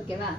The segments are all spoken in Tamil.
ஓகேவா?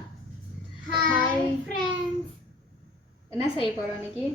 Hi friends. என்ன செய்ய போறோம் இன்னைக்கு?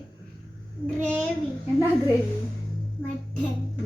கிரேவி. என்ன கிரேவி?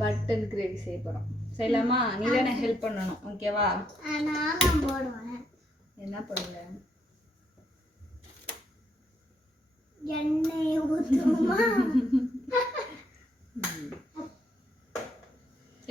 மட்டன் கிரேவி செய்ய போறோம். செய்யலாமா? நீ தானே ஹெல்ப் பண்ணணும். ஓகேவா? நான் போடுவேன். என்ன போடுற? எண்ணெய் ஊத்துமா?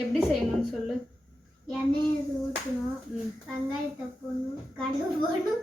எப்படி செய்யணும்னு சொல்லு. எண்ணெய் ஊற்றணும், வெங்காயத்தை போடணும், கடுகு போடணும்.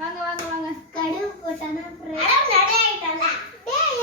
வாங்க வாங்க வாங்க. கடுகு போட்டானா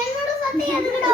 என்னோட சத்தி எதுக்குடா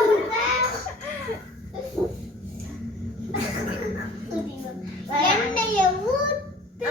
எண்ணெயை ஊத்து.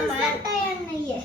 எண்ணெயை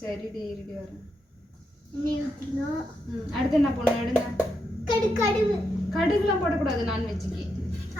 சரிடி இருடி வரேன். எண்ணெய் ஊற்றினோம். அடுத்து என்ன போடணும்? எடுங்க. கடுகு கடுகுலாம் போடக்கூடாது. நான்வெஜ்ஜுக்கு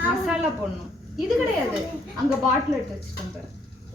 மசாலா போடணும். இது கிடையாது, அங்க பாட்டில் எடுத்து வச்சுட்டேன் பாரு.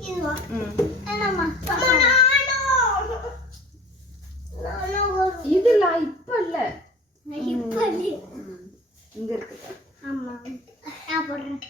இதுவா? இதுல இப்ப இல்ல, இங்க இருக்கு. ஆமா நான் போடுறேன்.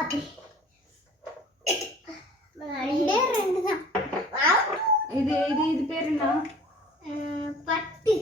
அப்படி ரெண்டு தான். இது இது இது பேர் என்ன? பட்டு.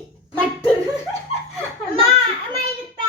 இது பேர்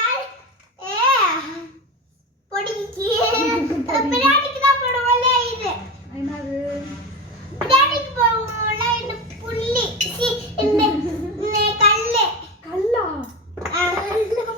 பொடிக்கு பிரியாணிக்கு தான் போடுவோம்ல. இது என்னது? பிரியாணிக்கு போடுவோம்ல. இந்த புள்ளி இந்த கல்லு. கல்லா?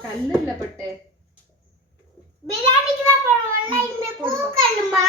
கல்லு இல்ல பட்டு. பிரியாணிக்கு தான் போடுவோம்ல. இந்த பூக்கல்லுமா?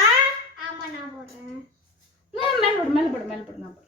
ஆமா நான் போடுறேன். மேல போடு மேல போடு மேல போடு. நான் போடு.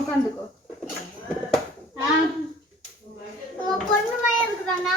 உட்காந்துக்கோ. பொண்ணு மாதிரி இருக்குதானா?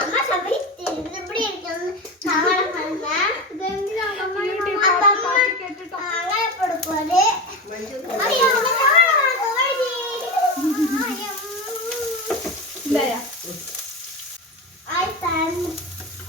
அம்மா சமைச்சு எப்படி இருக்கு சவால பண்ணுங்க.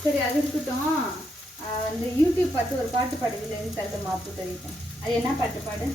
சரி அது இருக்கட்டும். அந்த யூடியூப் பார்த்து ஒரு பாட்டு பாடுதுலேருந்து தள்ள மாப்பு தெரியும். அது என்ன பாட்டு பாடு?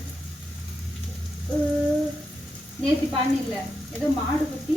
நேத்தி பாடு இல்ல, ஏதோ மாடு குட்டி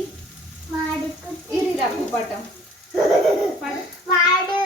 இரு அப்போ பாட்டம் பாடு. மாடு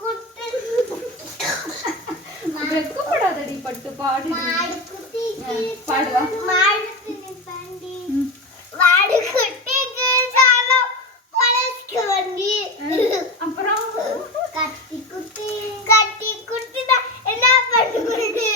குட்டி வெக்கப்படாதடி பட்டு பாடு. மாடு குட்டி பாடுவா. மாடு குட்டி பண்டி மாடு குட்டிக்கு சாலம் பழஸ்க்கு வண்டி. அப்புறம் கட்டி குட்டி தான் என்ன பண்ணுது?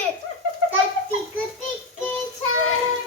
கட்டி குட்டிக்கு சாலம்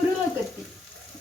குருவ கத்தி.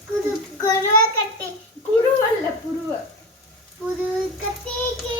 குருவ கட்டி குருவல்ல புருவ. புது கத்திக்கு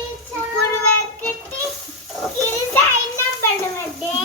குருவ கட்டி கிழிஞ்சா என்ன பண்ணுவதே?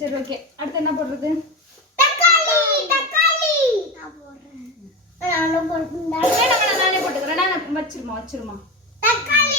சரி ஓகே. அடுத்து என்ன போடுறது? தக்காளி. நான் போடுறேன். நானே போட்டுக்கிறேன். நான் வச்சிருமா. தக்காளி.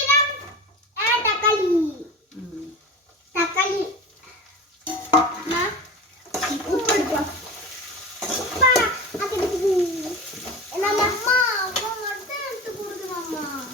உப்பு எடுப்பா.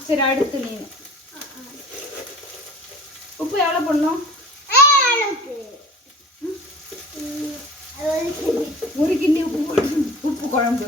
சரி அடுத்து நீ உப்பு எவ்வளோ போடணும்? ஒரு கிண்ணி உப்பு குழம்பு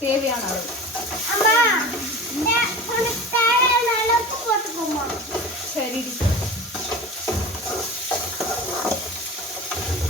தேவையான அளவு. சரிடி.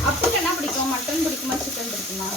அப்புக்கு என்ன பிடிக்கும்? மட்டன் பிடிக்குமா சிக்கன் பிடிக்குமா?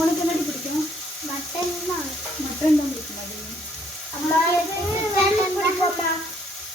உனக்கு என்னடி பிடிக்கும்? மட்டன் தான் பிடிக்குமா?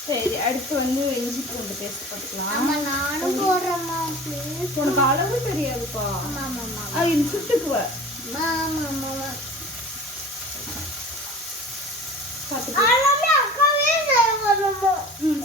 சரி அடுத்து வந்து இஞ்சி பூண்டு பேஸ்ட் போட்டுக்கலாம். நானும் போடுறேம்மா. உனக்கு அளவு தெரியாதுப்பா. இது சுட்டுக்குவ.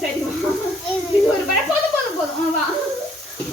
சரி இது ஒரு படம். போதும் வா.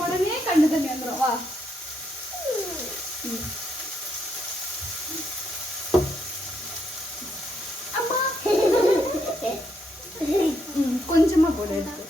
உடனே கண்ணு தண்ணி வந்துடும். வா. கொஞ்சமா போடு எடுத்து.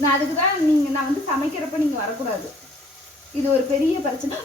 நான் அதுக்கு தான் நான் வந்து சமைக்கிறப்ப நீங்க வரக்கூடாது. இது ஒரு பெரிய பிரச்சனை.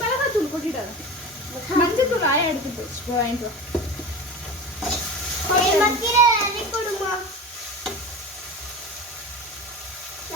மிளகாத்தூள் கொட்டிடாத. மஞ்சத்தூள் ஆயா எடுத்து போச்சு. வாங்கிட்டு வா.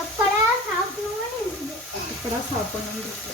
எப்படா சாப்பிடணும்னு இருக்குது. இப்படா சாப்பிடணும்னு இருக்கு.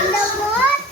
அந்த மோர்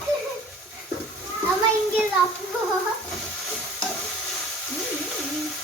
அம்மா இங்க சாப்பிடுவோம்.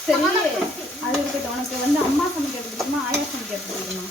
சரி அது இருக்கட்டும். உனக்கு வந்து அம்மா சமைக்கிறது பிடிக்குமா ஆயா சமைக்கிறது பிடிக்குமா?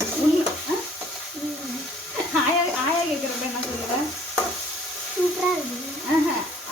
ஆயா ஆயா கேட்குறப்ப என்ன சொல்லுவேன்? சூப்பரா இருக்கு.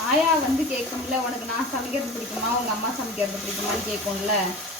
ஆயா வந்து கேட்கும்ல உனக்கு நான் சமைக்கிறது பிடிக்குமா உங்க அம்மா சமைக்கிறது பிடிக்குமான்னு கேட்கும்ல.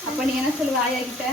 அப்ப நீ என்ன சொல்லுவ ஆயா கிட்ட?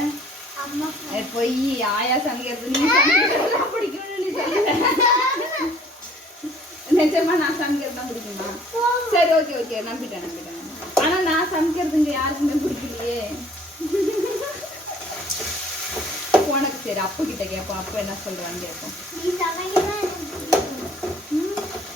அம்மா போய் ஆயா சமைக்கிறது நீ சமைக்கிறது பிடிக்கும்னு நீ சொல்லுவ. நிஜமா நான் சமைக்கிறது தான் பிடிக்குமா? சரி ஓகே ஓகே நம்பிட்டேன். ஆனா நான் சமைக்கிறது இங்க யாருக்குமே பிடிக்கலையே. உனக்கு சரி அப்பு கிட்ட கேட்போம். அப்ப என்ன சொல்றான்னு கேட்போம். நீ சமைக்கிறதா எனக்கு பிடிக்கும்.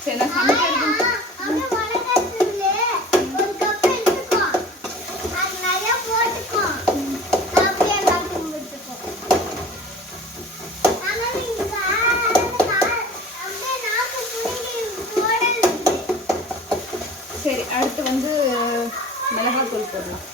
சரி நான் சமைக்கிறது அம்மா வடகத்துல ஒரு கப் எடுத்துக்கோ. அது நிறைய போட்டுக்கோ. அப்படியே எல்லாத்தையும் விட்டுக்கோ. ஆனா நீங்க அப்படியே நாக்கு புளிங்கி போடல. சரி அடுத்து வந்து மிளகாத்தூள் போடலாம்.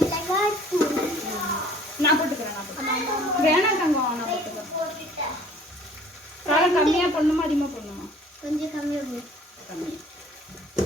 மிளகாத்தூள் நான் போட்டுக்கிறேன். வேணாம் தங்கம் நான் போட்டுக்கிறேன். போட்டுட்டேன். காரம் கம்மியா போடணுமா அதிகமா போடணுமா? கொஞ்சம் கம்மியா போடு. கம்மியா.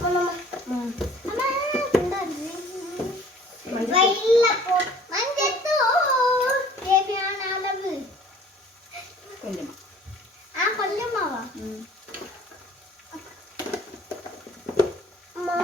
அம்மா அம்மா இந்தாரு. வெயில்ல போ. மஞ்சத்தூள் தேவையான அளவு. கொஞ்சமா. கொஞ்சமாவா? அம்மா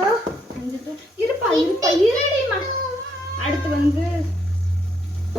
மஞ்சத்தூள் இருப்பா இருடிமா. அடுத்து வந்து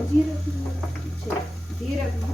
ஜீரகம். சரி ஜீரகம்.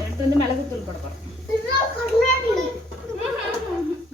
அடுத்து வந்து மிளகுத்தூள் போட போறேன். இதெல்லாம் கண்ணாடி.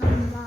அம்மா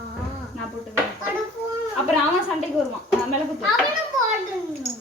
நான் போட்டுக்கிறேன். அடப்போ. அப்புறம் அவன் சண்டைக்கு வருவான். மிளகுத்தூள் அவனும் போடணும்.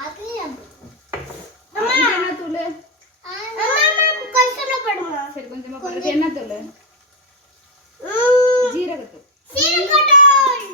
அது இது என்ன தூள்? அம்மா கொஞ்சம் போடுமா. சரி கொஞ்சமா போடு. இது என்ன தூள்? ஜீரகத்தூள். சீரகத்தூள்.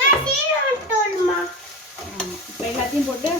நான் சீரகத்தூள்மா. இப்போ எல்லாத்தையும் போட்டு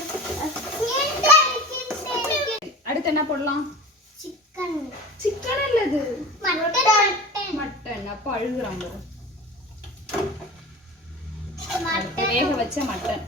அடுத்து என்ன போடலாம்? சிக்கன். சிக்கன் இல்ல இது மட்டன். மட்டன். அப்ப அழுகுறாங்க. மட்டன். வேக வச்ச மட்டன்.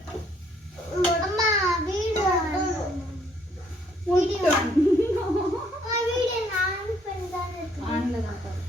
அம்மா வீடியோ முட்டன். வீடியோ நான் பண்ணதான் இருக்கு. ஆன்ல தான் பாரு.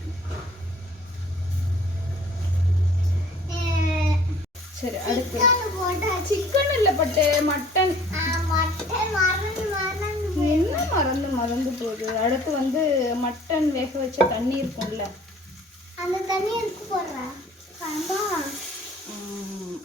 சரி அடுத்து சிக்கன் போட்டா சிக்கன் இல்ல பட்டு மட்டன். மட்டன் மறந்து என்ன மறந்து போகுது. அடுத்து வந்து மட்டன் வேக வச்ச தண்ணி இருக்கும்ல அந்த தண்ணி எடுத்து போடுறா. அம்மா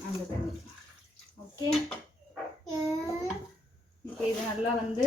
அந்த தண்ணி. ஓகே இப்போ இது நல்லா வந்து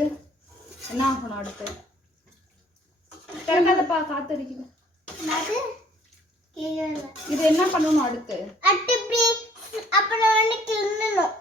என்ன ஆகணும்? அடுத்து திறக்காதப்பா காத்து அடிக்குது. அது கேக்கல. இது என்ன பண்ணணும்? அடுத்து இப்படி அப்புறம் வந்து கிள்ளணும்.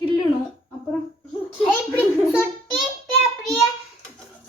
கிள்ளணும். அப்புறம் இப்படி சுட்டிட்டு அப்படியே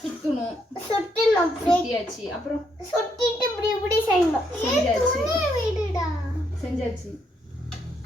சுத்தணும். சுட்டணும். சுத்தியாச்சு. அப்புறம் சுட்டிட்டு இப்படி இப்படி செய்யணும். செஞ்சாச்சு. வீடுடா செஞ்சாச்சு.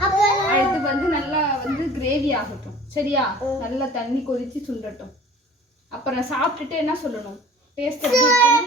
அப்புறம் அடுத்து வந்து நல்லா வந்து கிரேவி ஆகட்டும். சரியா? நல்லா தண்ணி கொதிச்சு சுண்டட்டும். அப்புறம் சாப்பிட்டுட்டு என்ன சொல்லணும்? டேஸ்ட் எப்படி இருக்கு?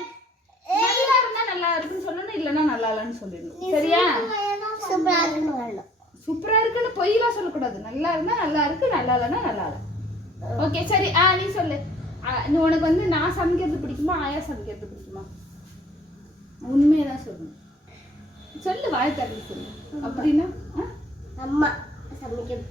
நல்லா இருந்தா நல்லா இருக்குன்னு சொல்லணும். இல்லைன்னா நல்லா இல்லைன்னு சொல்லிடணும். சரியா? சூப்பரா இருக்குன்னு வரணும். சூப்பரா இருக்குன்னு பொய்யெல்லாம் சொல்லக்கூடாது. நல்லா இருந்தா நல்லா இருக்கு, நல்லா இல்லைன்னா நல்லா இல்லை. ஓகே சரி. நீ சொல்லு. நீ உனக்கு வந்து நான் சமைக்கிறது பிடிக்குமா ஆயா சமைக்கிறது பிடிக்குமா? உண்மையதான் சொல்லணும். சொல்லு வாய் தரல சொல்லு. அப்படின்னா அம்மா சமைக்கிறது.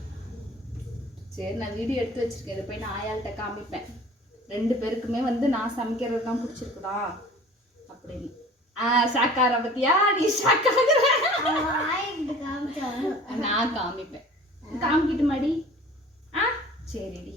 சரி நான் வீடியோ எடுத்து வச்சிருக்கேன். இதை போய் நான் ஆயாள்கிட்ட காமிப்பேன். 2 பேருக்குமே வந்து நான் சமைக்கிறது தான் பிடிச்சிருக்குதா அப்படின்னு. ஷாக்கார பத்தியா? நீ ஷாக்காகிற. நான் காமிப்பேன். காமிக்கிட்டு மாடி. சரிடி.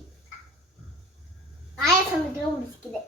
ஆயா சமைக்கிற பிடிச்சிக்குது.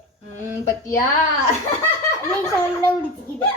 பத்தியா? நீ சமைக்கிற பிடிச்சிக்குது.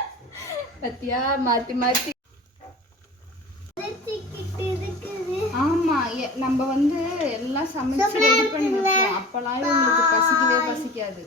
பத்தியா? மாத்தி மாத்தி. ஆமா நம்ம வந்து எல்லாம் சமைச்சு ரெடி பண்ணி வைப்போம். அப்பெல்லாம் உங்களுக்கு பசிக்கவே பசிக்காது.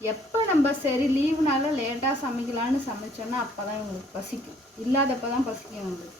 எப்போ நம்ம சரி லீவுனால லேட்டாக சமைக்கலான்னு சமைச்சோன்னா அப்போதான் உங்களுக்கு பசிக்கும். இல்லாதப்பதான் பசிக்கும் உங்களுக்கு.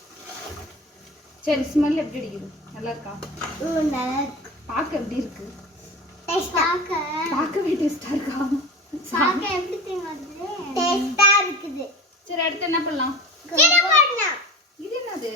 சரி ஸ்மெல் எப்படி அடிக்குது? நல்லா இருக்கா? பார்க்க எப்படி இருக்கு? பார்க்கவே டேஸ்டா இருக்கா? எப்படி தெரியும்? சரி அடுத்து என்ன பண்ணலாம்? கீரை போடலாம். இது என்னது?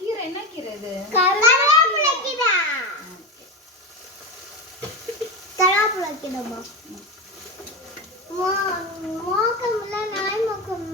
கீரை என்ன கீரை இது? கருவேப்பிலை கீரை. கருவேப்பிலை கீரைமா. மோக்கம்ல நாய் மோக்கம்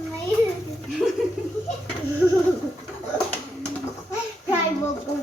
நாய் மோக்கம்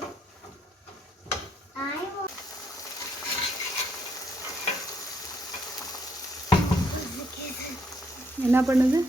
என்ன பண்ணுது?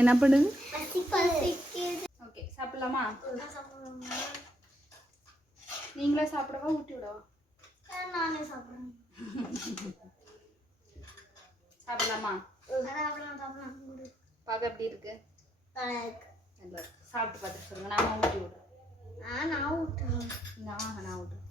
என்ன பண்ணுது? ஓகே சாப்பிடலாமா? நீங்களே சாப்பிடவா ஊட்டி விடவா? நானே சாப்பிடுறேன். சாப்பிடலாமா? சாப்பிடலாம். பார்க்க எப்படி இருக்கு? நல்லா இருக்கு. சாப்பிட்டு பார்த்துட்டு சொல்லுங்க. நாம ஊட்டி விடுறோம். நான் ஊட்டுறேன். நான் ஊட்டுறேன்.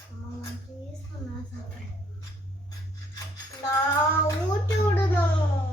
நான் ஊட்டி விடணும்.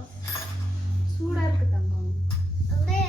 சூடா இருக்கு தங்கம். அப்படியே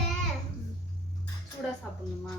சூடா சாப்பிடணுமா?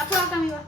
அப்போ காமி வா.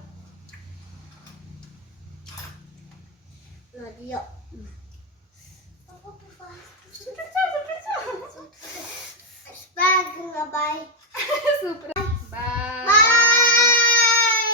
நிறைய பாய். சூப்பர். பை.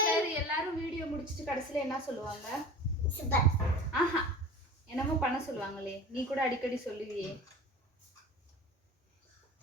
சரி எல்லாரும் வீடியோ முடிச்சிட்டு கடைசில என்ன சொல்லுவாங்க? சூப்பர். ஆஹா என்னமோ பண்ண சொல்லுவாங்களே, நீ கூட அடிக்கடி சொல்லுவியே.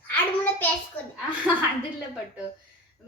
ஆடுமுன பேசிக்கோங்க. அது இல்ல பட்டு.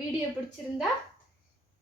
வீடியோ பிடிச்சிருந்தா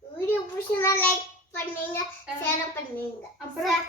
வீடியோ பிடிச்சிருந்தா லைக் பண்ணுங்க, ஷேர் பண்ணுங்க. அப்புறம்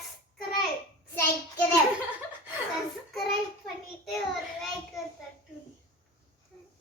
சப்ஸ்கிரைப் பண்ணிட்டு ஒரு லைக் தட்டுங்க.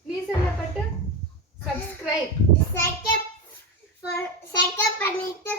நீ சொல்ல பட்டு. சப்ஸ்கிரைப் பண்ணிட்டு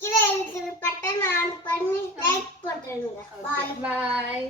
கீழே இருக்கிற பட்டன் ஆன் பண்ணி லைக் போட்டுருங்க. பாய்.